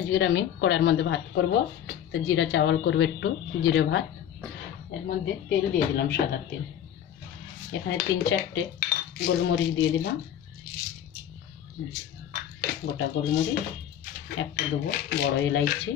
আজকের আমি কড়ার মধ্যে ভাত করব, তো জিরা চাওয়াল করব, একটু জিরে ভাত। এর মধ্যে তেল দিয়ে দিলাম, সাদা তেল। এখানে 3-4টে গোলমরিচ দিয়ে দিলাম, গোটা গোলমরিচ। একটা দেবো বড় এলাইচি,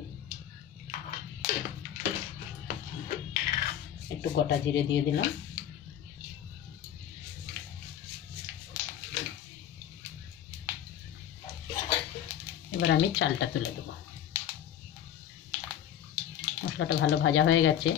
একটু গোটা জিরে দিয়ে দিলাম। এবার আমি চালটা তুলে দেবো। মশলাটা ভালো ভাজা হয়ে গেছে।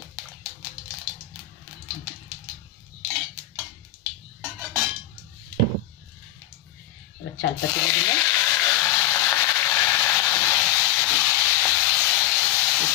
এবার চালটা তুলে দিলাম।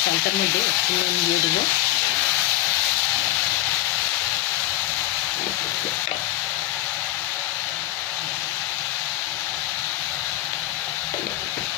চালটার মধ্যে একটু নুন দিয়ে দেবো।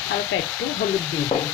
হালকা একটু হলুদ দিয়ে দেবো।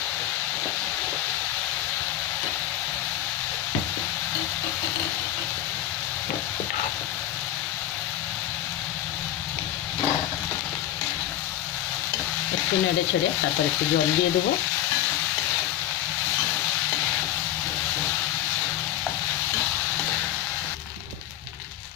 একটু নেড়ে ছেড়ে তারপর একটু জল দিয়ে দেবো।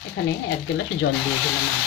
এখানে 1 গ্লাস জল দিয়ে দিলাম। আমি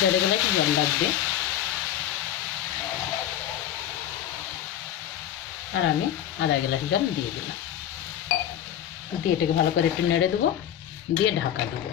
1.5 গ্লাস জল লাগবে। আর আমি আধা গ্লাস জল দিয়ে দিলাম। দিয়ে এটাকে ভালো করে একটু নেড়ে দেবো, দিয়ে ঢাকা দেবো।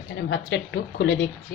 এখানে ভাতটা একটু খুলে দেখছি,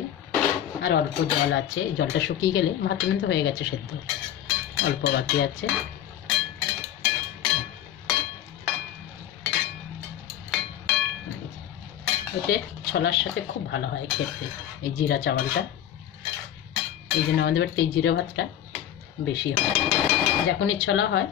আর অল্প জল আছে। জলটা শুকিয়ে গেলে ভাত কিন্তু হয়ে গেছে সেদ্ধ, অল্প বাকি আছে। ওতে ছোলার সাথে খুব ভালো হয় খেতে এই জিরা চাওয়ালটা। এই জন্য আমাদের বাড়িতে এই জিরা ভাতটা বেশি হয়। যখনই ছোলা হয়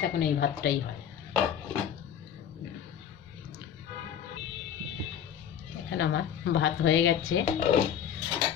তখন এই ভাতটাই হয়। এখানে আমার ভাত হয়ে গেছে।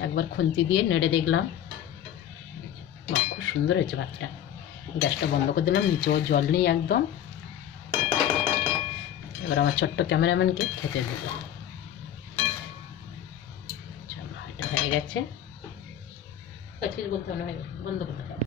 একবার খুন্তি দিয়ে নেড়ে দেখলাম, খুব সুন্দর হয়েছে ভাতটা। গ্যাসটা বন্ধ করে দিলাম, নিচেও জল নেই একদম। এবার আমার ছোট্ট ক্যামেরাম্যানকে খেতে দেবো। চলো, এটা হয়ে গেছে। বলতে বন্ধ করে